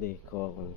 เด็กคอกมัน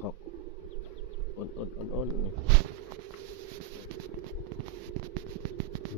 คอกอ้นนี่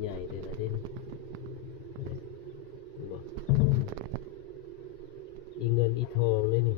ใหญ่เลยนะเด่นบอกอีเงินอีทองเลยนี่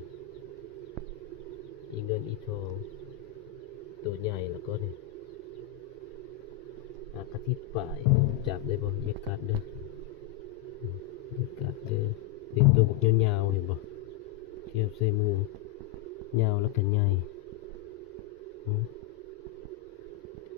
อีเงินอีทองตัวใหญ่แล้วก็นี่อากาทิตป่ายจับได้บ่เยกัดเด้อเยกัดเด้อเป็นตัวบกยาวๆเห็นบ่เทียบใส่มือยาวแล้วก็ใหญ่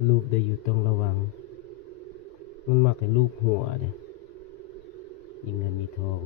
ลูกได้อยู่ต้องระวังมันมักให้ลูกหัวเด้อีเงินอีทอง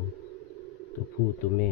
ตัวผู้ตัวแม่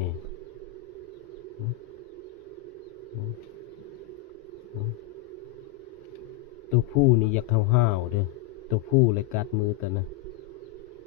ตัวผู้นี่อยากห้าวๆเด้อตัวผู้เลยกัดมือแต่นะ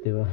แต่ว่า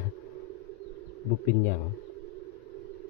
บุเป็นอย่าง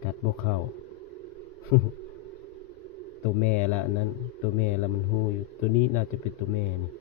กัดบ่เข้า ตัวแม่ละนั้นตัวแม่ละมันหูอยู่ตัวนี้น่าจะเป็นตัวแม่นี่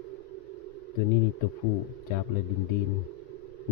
ตัวนี้นี่ตัวผู้จับเลยดิน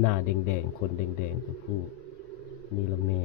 หน้าแดงๆคนแดงๆตัวผู้นี่ละแม่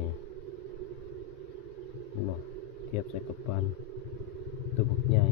นี่บอกเทียบใส่กับปันตัวบุกใหญ่